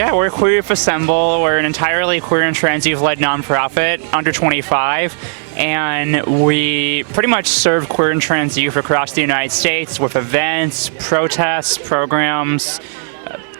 Yeah, we're Queer Youth Assemble. We're an entirely queer and trans youth-led nonprofit under 25, and we pretty much serve queer and trans youth across the United States with events, protests, programs,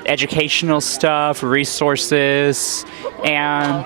educational stuff, resources, and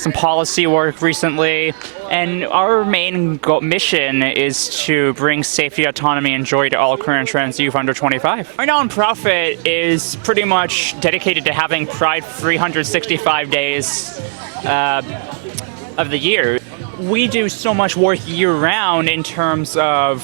some policy work recently. And our main mission is to bring safety, autonomy, and joy to all queer and trans youth under 25. Our nonprofit is pretty much dedicated to having Pride 365 days of the year. We do so much work year-round in terms of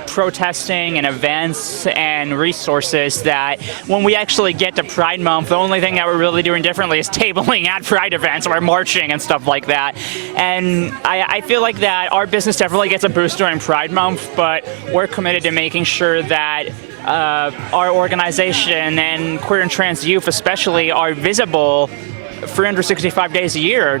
protesting and events and resources that when we actually get to Pride Month, the only thing that we're really doing differently is tabling at Pride events or marching and stuff like that. And I feel like that our business definitely gets a boost during Pride Month, but we're committed to making sure that our organization and queer and trans youth especially are visible 365 days a year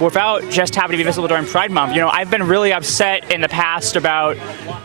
without just having to be visible during Pride Month. You know, I've been really upset in the past about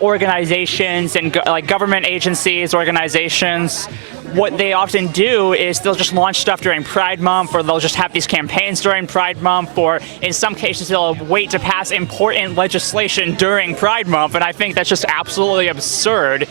organizations and like government agencies, organizations. What they often do is they'll just launch stuff during Pride Month, or they'll just have these campaigns during Pride Month, or in some cases they'll wait to pass important legislation during Pride Month, and I think that's just absolutely absurd.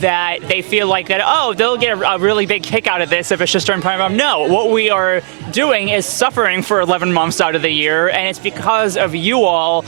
That they feel like that, oh, they'll get a really big kick out of this if it's just during Pride Month. No, what we are doing is suffering for 11 months out of the year, and it's because of you all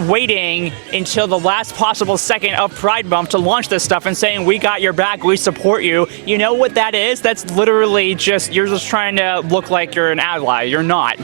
waiting until the last possible second of Pride Month to launch this stuff and saying, we got your back, we support you. You know what that is? That's literally just, you're just trying to look like you're an ally. You're not.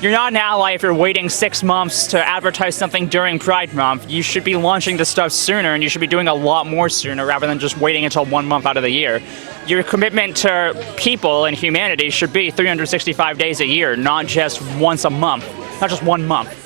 You're not an ally if you're waiting 6 months to advertise something during Pride Month. You should be launching this stuff sooner, and you should be doing a lot more sooner rather than just waiting until 1 month out of the year. Your commitment to people and humanity should be 365 days a year, not just once a month, not just 1 month.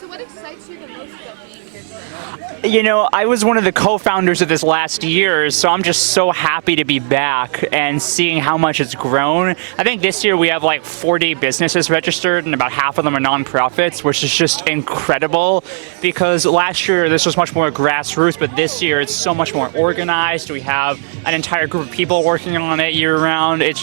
So what excites you the most about being here today? You know, I was one of the co-founders of this last year, so I'm just so happy to be back and seeing how much it's grown. I think this year we have like 40 businesses registered, and about half of them are nonprofits, which is just incredible because last year this was much more grassroots, but this year it's so much more organized. We have an entire group of people working on it year-round. It's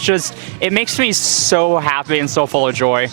just, it makes me so happy and so full of joy.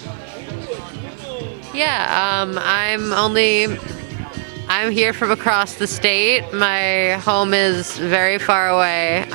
Yeah, I'm here from across the state. My home is very far away,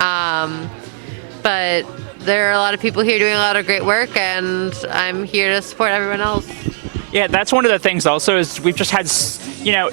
but there are a lot of people here doing a lot of great work, and I'm here to support everyone else. Yeah, that's one of the things also is we've just had, you know,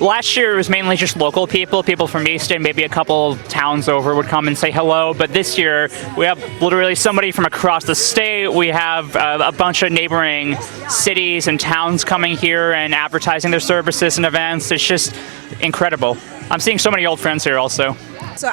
last year it was mainly just local people from Easton, maybe a couple towns over would come and say hello, but this year we have literally somebody from across the state. We have a bunch of neighboring cities and towns coming here and advertising their services and events. It's just incredible. I'm seeing so many old friends here also. So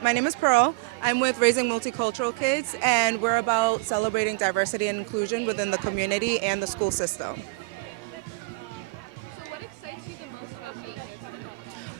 my name is Pearl. I'm with Raising Multicultural Kids, and we're about celebrating diversity and inclusion within the community and the school system.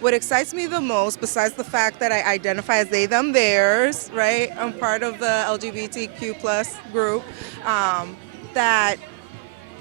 What excites me the most, besides the fact that I identify as they, them, theirs, right? I'm part of the LGBTQ plus group, that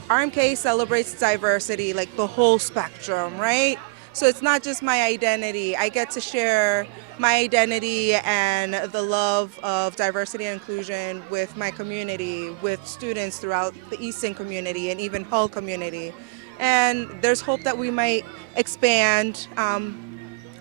RMK celebrates diversity, like the whole spectrum, right? So it's not just my identity. I get to share my identity and the love of diversity and inclusion with my community, with students throughout the Easton community and even Hull community. And there's hope that we might expand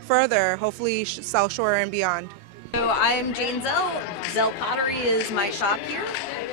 further, hopefully South Shore and beyond. So I'm Jane Zill. Zill Pottery is my shop here,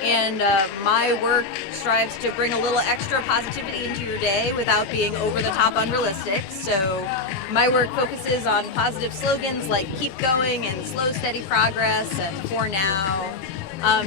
and my work strives to bring a little extra positivity into your day without being over the top unrealistic. So my work focuses on positive slogans like keep going and slow steady progress and for now,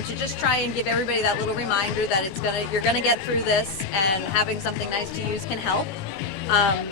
to just try and give everybody that little reminder that you're gonna get through this, and having something nice to use can help.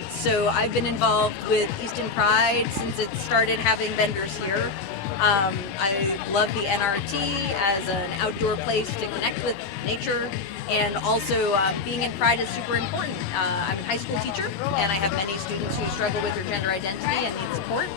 So I've been involved with Easton Pride since it started having vendors here. I love the NRT as an outdoor place to connect with nature, and also being in Pride is super important. I'm a high school teacher, and I have many students who struggle with their gender identity and need support.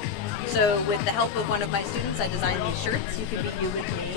So with the help of one of my students, I designed these shirts, You Could Be You With Me,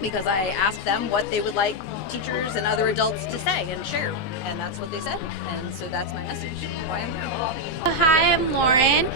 because I asked them what they would like teachers and other adults to say and share. And that's what they said. And so that's my message, why I'm here. Hi, I'm Lauren.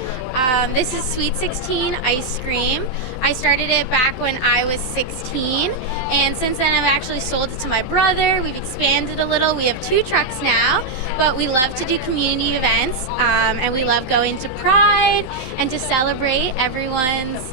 This is Sweet 16 ice cream. I started it back when I was 16, and since then I've actually sold it to my brother. We've expanded a little. We have 2 trucks now, but we love to do community events, and we love going to Pride and to celebrate everyone's,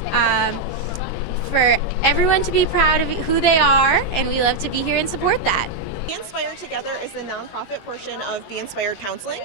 for everyone to be proud of who they are, and we love to be here and support that. Be Inspired Together is the nonprofit portion of Be Inspired Counseling.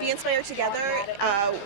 Be Inspired Together,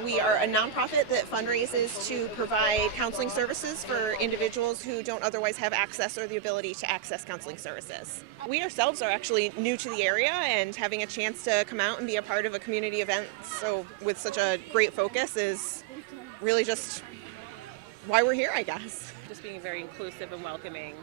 we are a nonprofit that fundraises to provide counseling services for individuals who don't otherwise have access or the ability to access counseling services. We ourselves are actually new to the area, and having a chance to come out and be a part of a community event so with such a great focus is really just why we're here, I guess. Just being very inclusive and welcoming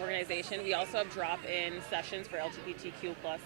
organization. We also have drop-in sessions for LGBTQ plus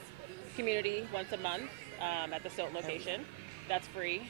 community once a month at the Zill location. That's free.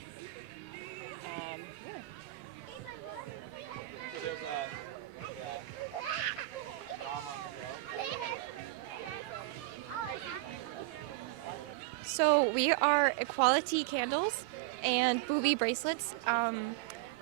So we are Equality Candles and Booby Bracelets.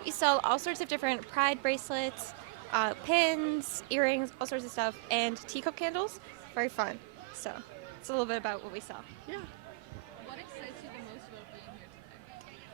We sell all sorts of different pride bracelets, pins, earrings, all sorts of stuff, and teacup candles. Very fun. So it's a little bit about what we sell. Yeah. What excites you the most about being here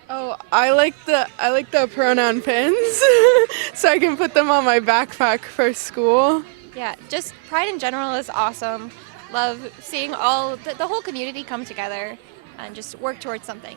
today? Oh, I like the pronoun pins, so I can put them on my backpack for school. Yeah, just Pride in general is awesome. Love seeing all the whole community come together and just work towards something.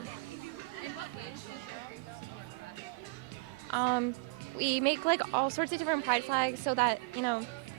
We make like all sorts of different pride flags so that,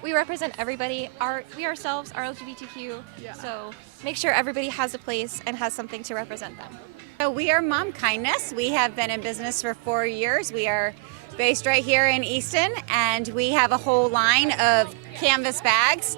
we represent everybody. We ourselves are LGBTQ, so make sure everybody has a place and has something to represent them. So we are MomKindness. We have been in business for 4 years. We are based right here in Easton, and we have a whole line of canvas bags.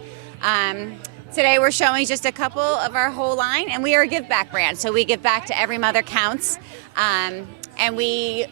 Today we're showing just a couple of our whole line, and we are a give back brand, so we give back to Every Mother Counts. And we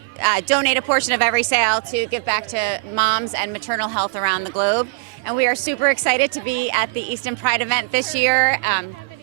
donate a portion of every sale to give back to moms and maternal health around the globe. And we are super excited to be at the Easton Pride event this year.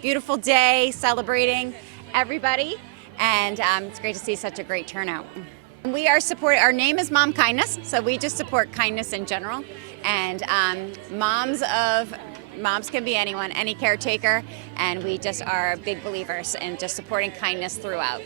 Beautiful day, celebrating everybody, and it's great to see such a great turnout. We are our name is MomKindness, so we just support kindness in general. And moms can be anyone, any caretaker, and we just are big believers in just supporting kindness throughout.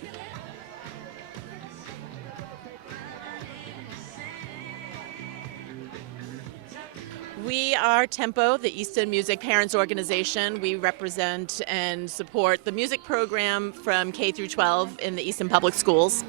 We are Tempo, the Easton Music Parents Organization. We represent and support the music program from K through 12 in the Easton Public Schools.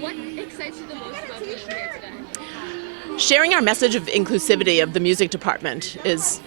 What excites you the most about being here today? Sharing our message of inclusivity of the music department is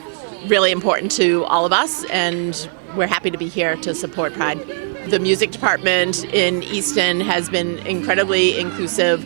really important to all of us, and we're happy to be here to support Pride. The music department in Easton has been incredibly inclusive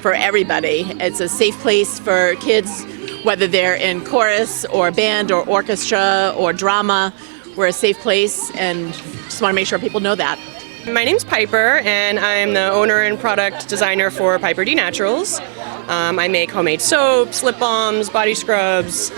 for everybody. It's a safe place for kids, whether they're in chorus or band or orchestra or drama. We're a safe place, and just want to make sure people know that. My name's Piper, and I'm the owner and product designer for Piper D Naturals. I make homemade soaps, lip balms, body scrubs,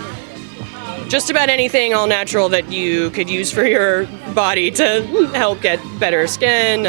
just about anything all natural that you could use for your body to help get better skin,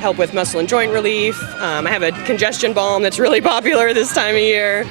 help with muscle and joint relief. I have a congestion balm that's really popular this time of year.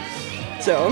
So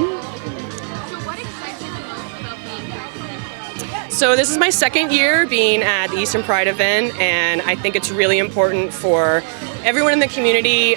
what excites you the most about being here today? So this is my second year being at the Easton Pride event, and I think it's really important for everyone in the community,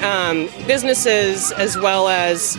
businesses as well as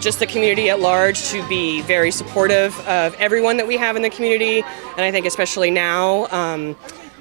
just the community at large, to be very supportive of everyone that we have in the community. And I think especially now,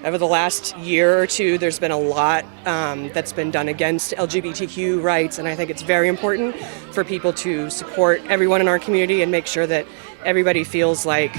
over the last year or two, there's been a lot that's been done against LGBTQ rights, and I think it's very important for people to support everyone in our community and make sure that everybody feels like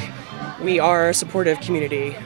we are a supportive community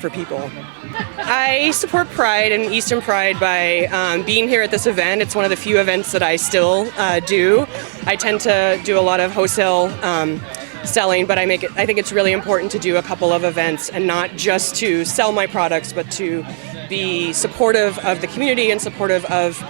for people. I support Pride and Easton Pride by being here at this event. It's one of the few events that I still do. I tend to do a lot of wholesale selling, but I think it's really important to do a couple of events, and not just to sell my products, but to be supportive of the community and supportive of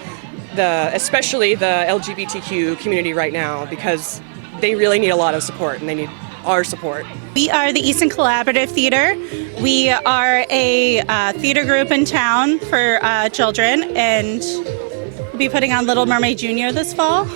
especially the LGBTQ community right now, because they really need a lot of support, and they need our support. We are the Easton Collaborative Theater. We are a theater group in town for children, and we'll be putting on Little Mermaid Junior this fall.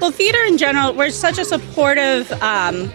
Well, theater in general, we're such a supportive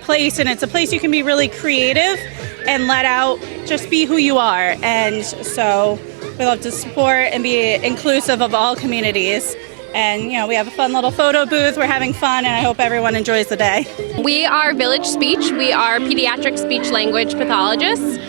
place, and it's a place you can be really creative and let out, just be who you are. And so we love to support and be inclusive of all communities. And, you know, we have a fun little photo booth. We're having fun, and I hope everyone enjoys the day. We are Village Speech. We are pediatric speech language pathologists.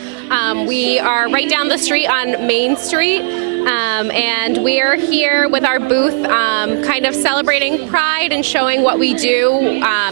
We are right down the street on Main Street, and we are here with our booth kind of celebrating Pride and showing what we do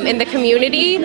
in the community.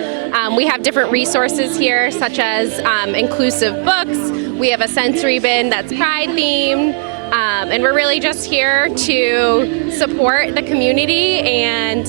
We have different resources here, such as inclusive books. We have a sensory bin that's Pride themed. And we're really just here to support the community and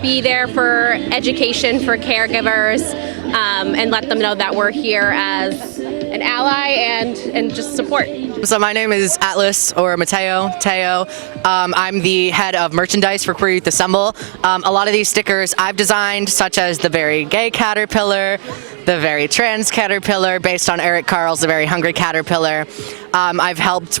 be there for education for caregivers and let them know that we're here as an ally and just support. So my name is Atlas, or Teo. I'm the head of merchandise for Queer Youth Assemble. A lot of these stickers I've designed, such as the very gay caterpillar, the very trans caterpillar, based on Eric Carle's The Very Hungry Caterpillar. I've helped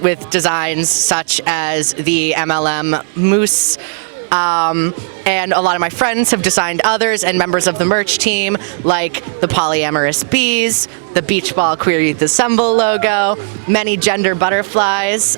with designs such as the MLM moose, and a lot of my friends have designed others, and members of the merch team, like the polyamorous bees, the beach ball Queer Youth Assemble logo, many gender butterflies.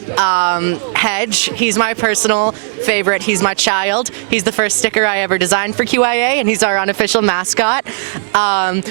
Hedge, he's my personal favorite. He's my child. He's the first sticker I ever designed for QIA, and he's our unofficial mascot.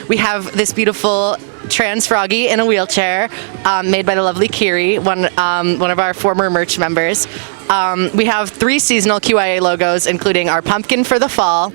We have this beautiful trans froggy in a wheelchair, made by the lovely Kiri, one of our former merch members. We have 3 seasonal QIA logos, including our pumpkin for the fall,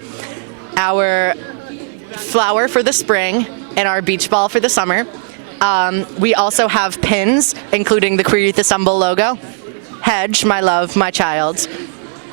our flower for the spring, and our beach ball for the summer. We also have pins, including the Queer Youth Assemble logo, Hedge, my love, my child,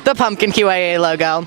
the pumpkin QIA logo,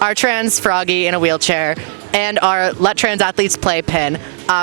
our trans froggy in a wheelchair, and our Let Trans Athletes Play pin.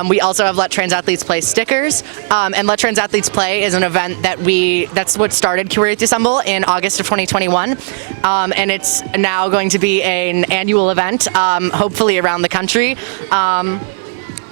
We also have Let Trans Athletes Play stickers, and Let Trans Athletes Play is an event that's what started Queer Youth Assemble in August of 2021, and it's now going to be an annual event, hopefully around the country.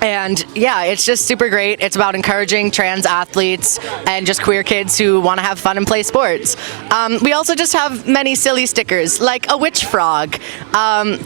And yeah, it's just super great. It's about encouraging trans athletes and just queer kids who want to have fun and play sports. We also just have many silly stickers, like a witch frog,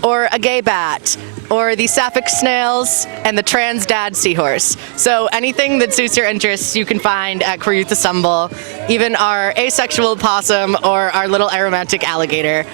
or a gay bat, or the sapphic snails, and the trans dad seahorse. So anything that suits your interests, you can find at Queer Youth Assemble, even our asexual possum or our little aromantic alligator.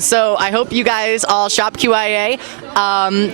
So I hope you guys all shop QIA.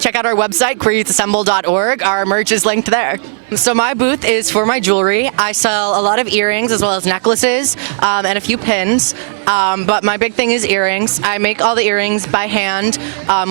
Check out our website, queeryouthassemble.org. Our merch is linked there. So my booth is for my jewelry. I sell a lot of earrings as well as necklaces, and a few pins, but my big thing is earrings. I make all the earrings by hand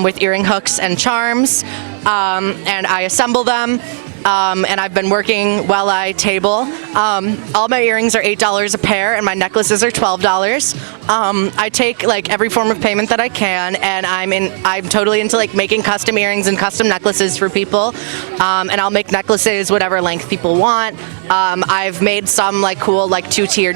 with earring hooks and charms, and I assemble them. And I've been working while I table. All my earrings are $8 a pair, and my necklaces are $12. I take like every form of payment that I can, and I'm totally into like making custom earrings and custom necklaces for people. And I'll make necklaces whatever length people want. I've made some like cool like 2-tiered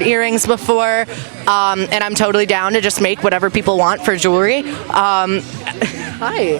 earrings before, and I'm totally down to just make whatever people want for jewelry. Hi.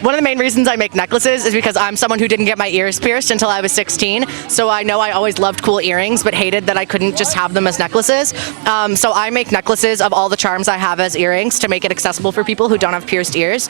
One of the main reasons I make necklaces is because I'm someone who didn't get my ears pierced until I was 16, so I know I always loved cool earrings but hated that I couldn't just have them as necklaces. So I make necklaces of all the charms I have as earrings to make it accessible for people who don't have pierced ears,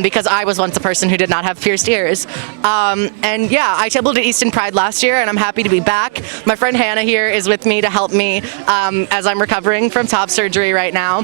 because I was once a person who did not have pierced ears. And yeah, I tabled at Easton Pride last year, and I'm happy to be back. My friend Hannah here is with me to help me as I'm recovering from top surgery right now.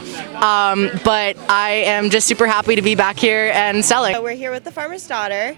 But I am just super happy to be back here and selling. We're here with the farmer's daughter.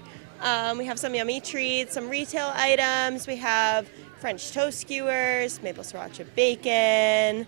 We have some yummy treats, some retail items. We have French toast skewers, maple sriracha bacon,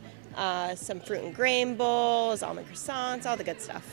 some fruit and grain bowls, almond croissants, all the good stuff.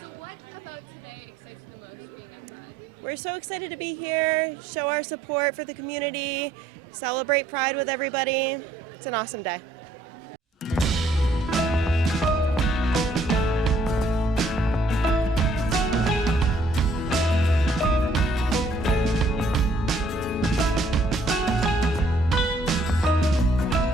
So what about today excites you the most being at Pride? We're so excited to be here, show our support for the community, celebrate Pride with everybody. It's an awesome day.